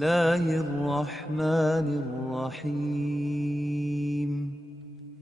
اللہ الرحمن الرحیم۔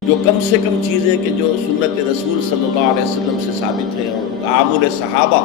جو کم سے کم چیزیں کہ جو سنت رسول صلی اللہ علیہ وسلم سے ثابت ہیں اور تعامل صحابہ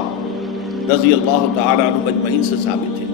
رضی اللہ تعالیٰ عنہ مجمعین سے ثابت ہے،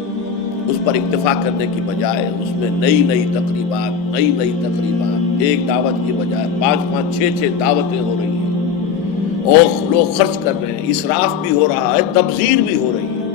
اس پر اکتفا کرنے کی بجائے اس میں نئی تقریبات، ایک دعوت کی بجائے 5 6 دعوتیں ہو رہی ہیں، اور لوگ خرچ کر رہے ہیں، اسراف بھی ہو رہا ہے، تبذیر بھی ہو رہی ہے۔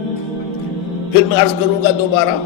پھر میں عرض کروں گا دوبارہ،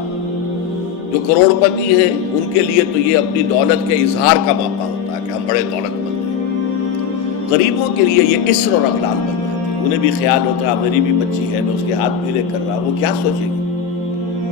جو کروڑ پتی ہیں ان کے لیے تو یہ اپنی دولت کے اظہار کا موقع ہوتا ہے کہ ہم بڑے دولت مند ہیں، غریبوں کے لیے یہ اسر اور اغلال بن جاتی ہے۔ انہیں بھی خیال ہوتا ہے میری بھی بچی ہے، میں اس کے ہاتھ پیلے کر رہا ہوں، وہ کیا سوچے گی،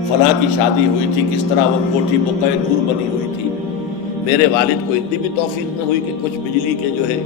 فلاں کی شادی ہوئی تھی، کس طرح وہ کوٹھی بقعہ نور بنی ہوئی تھی، میرے والد کو اتنی بھی توفیق نہ ہوئی کہ کچھ بجلی کے جو ہے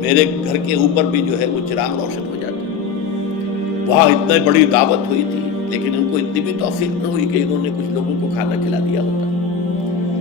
میرے گھر کے اوپر بھی جو ہے وہ چراغ روشن ہو جاتے، وہاں اتنی بڑی دعوت ہوئی تھی لیکن ان کو اتنی بھی توفیق نہ ہوئی کہ انہوں نے کچھ لوگوں کو کھانا کھلا دیا ہوتا۔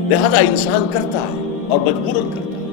لہذا انسان کرتا ہے اور مجبوراً کرتا ہے۔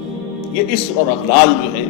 یہ اسر اور اغلال جو ہے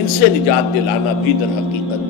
ان سے نجات دلانا بھی در حقیقت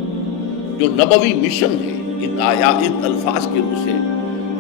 جو نبوی مشن ہے، ان الفاظ کے روح سے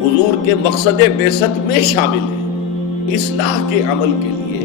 حضور کے مقصد بعثت میں شامل ہے۔ اصلاح کے عمل کے لیے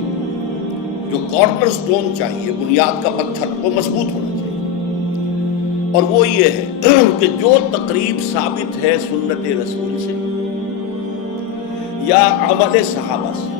جو کارنر سٹون چاہیے، بنیاد کا پتھر، وہ مضبوط ہونا چاہیے، اور وہ یہ ہے کہ جو تقریب ثابت ہے سنت رسول سے یا عمل صحابہ سے،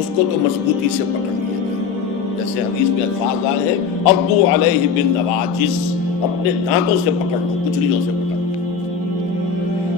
اس کو تو مضبوطی سے پکڑ لیا جائے۔ جیسے حدیث میں الفاظ آئے ہیں عضو علیہ بالنواجذ، اپنے دانتوں سے پکڑ لو، کچلیوں سے پکڑ لو۔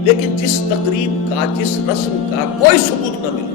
لیکن جس تقریب کا، جس رسم کا کوئی ثبوت نہ ملے،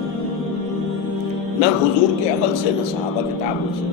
نہ حضور کے عمل سے نہ صحابہ کے تعامل سے،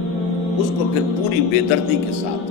اس کو پھر پوری بے دردی کے ساتھ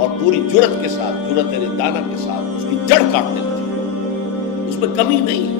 اور پوری جرت کے ساتھ، جرت دانہ کے ساتھ اس کی جڑ کاٹ دینا چاہیے۔ اس میں کمی نہیں ہے،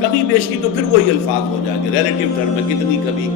کمی بیشی تو پھر وہی الفاظ ہو جائیں گے ریلیٹیو ٹرم میں، کتنی کمی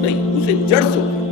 نہیں، اسے جڑ سے اٹھا۔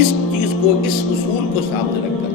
اس چیز کو، اس اصول کو سامنے رکھ کر،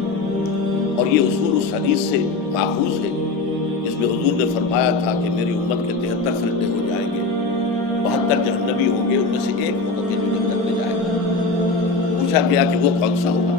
اور یہ اصول اس حدیث سے ماخوذ ہے جس میں حضور نے فرمایا تھا کہ میری امت کے 73 فرقے ہو جائیں گے، 72 جہنمی ہوں گے، ان میں سے ایک ہوگا کہ جو جنت میں جائے گا۔ پوچھا گیا کہ وہ کون سا ہوگا؟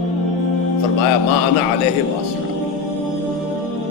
فرمایا ما انا علیہ واصحابی،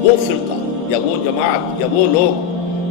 وہ فرقہ یا وہ جماعت یا وہ لوگ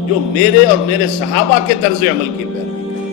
جو میرے اور میرے صحابہ کے طرز عمل کی پیروی کریں۔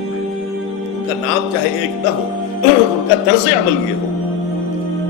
ان کا نام چاہے ایک نہ ہو، ان کا طرز عمل یہ ہو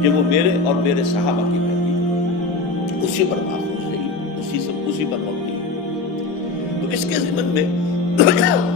کہ وہ میرے اور میرے صحابہ کی پیروی کریں، اسی پر ماخوذ ہے، اسی پر مبنی ہے۔ تو اس کے ضمن میں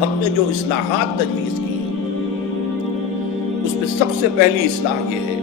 ہم نے جو اصلاحات تجویز کی ہیں، اس میں سب سے پہلی اصلاح یہ ہے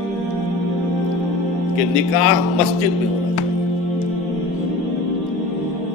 کہ نکاح مسجد میں ہونا چاہیے۔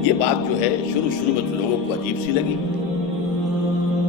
یہ بات جو ہے شروع میں تو لوگوں کو عجیب سی لگی،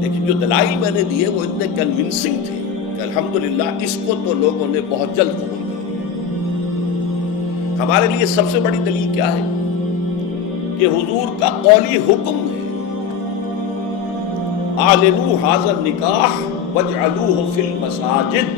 لیکن جو دلائل میں نے دیے وہ اتنے کنونسنگ تھے کہ الحمدللہ اس کو تو لوگوں نے بہت جلد قبول کر لیا۔ ہمارے لیے سب سے بڑی دلیل کیا ہے کہ حضور کا قولی حکم ہے اعلنوا ھذا النکاح واجعلوہ فی المساجد،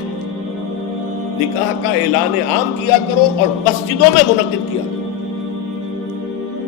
نکاح کا اعلان عام کیا کرو اور مسجدوں میں منعقد کیا کرو۔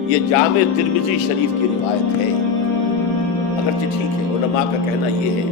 یہ جامع ترمذی شریف کی روایت ہے، اگرچہ ٹھیک ہے علماء کا کہنا یہ ہے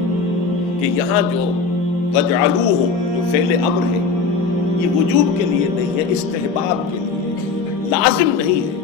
کہ یہاں جو وجعلوہ جو فعل امر ہے یہ وجوب کے لیے نہیں ہے، استحباب کے لیے ہے، لازم نہیں ہے۔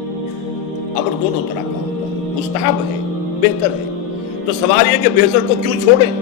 امر دونوں طرح کا ہوتا ہے، مستحب ہے، بہتر ہے۔ تو سوال یہ کہ بہتر کو کیوں چھوڑیں؟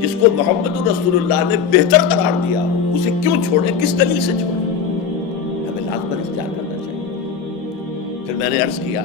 جس کو محمد رسول اللہ نے بہتر قرار دیا اسے کیوں چھوڑیں؟ کس دلیل سے چھوڑیں؟ ہمیں لازماً اختیار کرنا چاہیے۔ پھر میں نے عرض کیا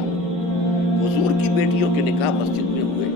حضور کی بیٹیوں کے نکاح مسجد میں ہوئے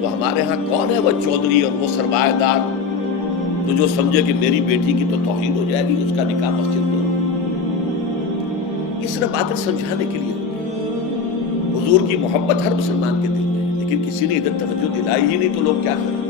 تو ہمارے ہاں کون ہے وہ چودھری اور وہ سرمایہ دار تو جو سمجھے کہ میری بیٹی کی تو توہین ہو جائے گی اس کا نکاح مسجد میں ہو؟ یہ صرف باتیں سمجھانے کے لیے ہوتی ہے۔ حضور کی محبت ہر مسلمان کے دل میں ہے، لیکن کسی نے ادھر توجہ دلائی ہی نہیں تو لوگ کیا کریں؟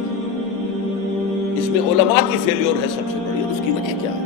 اس میں علماء کی فیلیور ہے سب سے بڑی، اور اس کی وجہ کیا ہے؟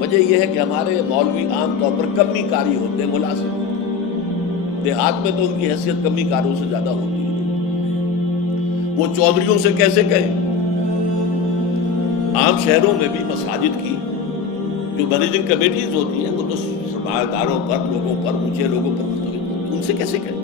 وجہ یہ ہے کہ ہمارے مولوی عام طور پر کمی کاری ہوتے ہیں، ملازم ہوتے ہیں۔ دیہات میں تو ان کی حیثیت کمی کاروں سے زیادہ ہوتی ہے، وہ چودھریوں سے کیسے کہیں؟ عام شہروں میں بھی مساجد کی جو مینیجنگ کمیٹیز ہوتی ہیں وہ تو سرمایہ داروں پر، لوگوں پر، اونچے لوگوں پر مشتمل ہوتی ہیں، ان سے کیسے کہیں؟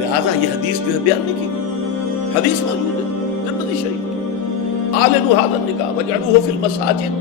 لہٰذا یہ حدیث جو ہے بیان نہیں کی گئی، حدیث موجود ہے ترمذی شریف کی، اعلنوا ھذا النکاح واجعلوہ فی المساجد۔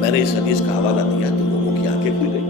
میں نے اس حدیث کا حوالہ دیا تو لوگوں کی آنکھیں کھل گئی،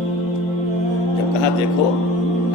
کہا دیکھو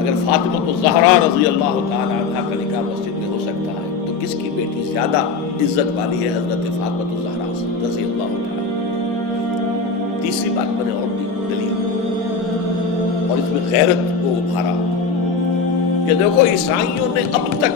اگر فاطمہ الزہرا رضی اللہ تعالی عنہا کا نکاح مسجد میں ہو سکتا ہے تو کس کی بیٹی زیادہ عزت والی ہے حضرت فاطمہ الزہرا رضی اللہ تعالی عنہا۔ تیسری بات میں نے اور دی دلیل، اور اس میں غیرت کو ابھارا کہ دیکھو عیسائیوں نے اب تک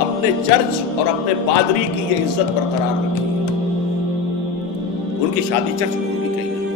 اپنے چرچ اور اپنے پادری کی یہ عزت برقرار رکھی ہے، ان کی شادی چرچ میں ہوگی کہیں نہیں،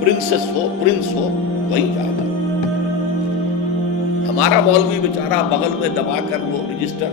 پرنسس ہو پرنس ہو وہیں جائے گا۔ ہمارا مولوی بیچارہ بغل میں دبا کر وہ رجسٹر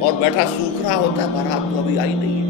اور بیٹھا سوکھ رہا ہوتا ہے، بارات تو ابھی آئی نہیں ہے،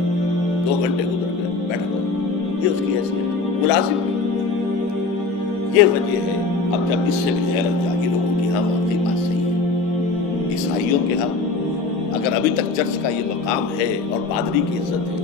2 گھنٹے گزر گئے، بیٹھا ہوا، یہ اس کی حیثیت ہے، ملازم نہیں۔ یہ وجہ ہے اب جب اس سے بھی غیرت جاگی لوگوں کی، ہاں واقعی بات صحیح ہے، عیسائیوں کے ہاں اگر ابھی تک چرچ کا یہ مقام ہے اور پادری کی عزت ہے۔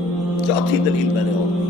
چوتھی دلیل میں نے اور دی،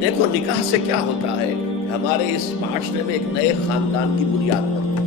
دیکھو نکاح سے کیا ہوتا ہے، ہمارے اس معاشرے میں ایک نئے خاندان کی بنیاد پڑتی ہے،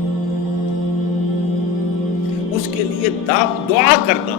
اس کے لیے دعا کرنا،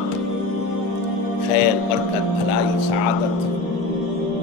خیر برکت بھلائی سعادت،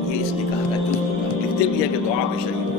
یہ اس نکاح کا جز ہوتا ہے۔ لکھتے بھی ہے کہ دعا میں شریک ہو۔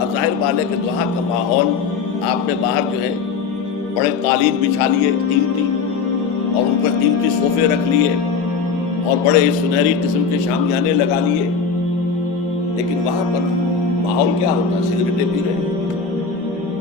اب ظاہر بات ہے کہ دعا کا ماحول آپ نے باہر جو ہے بڑے قالین بچھا لیے قیمتی، اور ان پر قیمتی صوفے رکھ لیے اور بڑے سنہری قسم کے شامیانے لگا لیے، لیکن وہاں پر ماحول کیا ہوتا ہے، سگریٹیں پی رہے ہیں،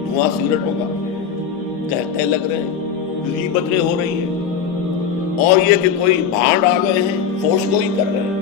دھواں سگریٹوں کا، قہقہے لگ رہے ہیں، غیبتیں ہو رہی ہیں، اور یہ کہ کوئی بھانڈ آ گئے ہیں، فوش گوئی کر رہے ہیں۔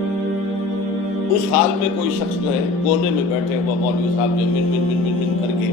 اس حال میں کوئی شخص جو ہے کونے میں بیٹھے ہوا مولوی صاحب جو من من من من من کر کے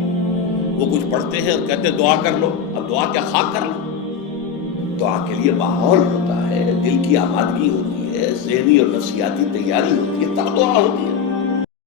وہ کچھ پڑھتے ہیں اور کہتے ہیں دعا کر لو۔ اب دعا کیا، خاک کر لو؟ دعا کے لیے ماحول ہوتا ہے، دل کی آمادگی ہوتی ہے، ذہنی اور نفسیاتی تیاری ہوتی ہے، تب دعا ہوتی ہے۔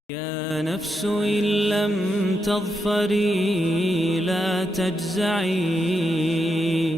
يا نفس إن لم تظفري لا تجزعي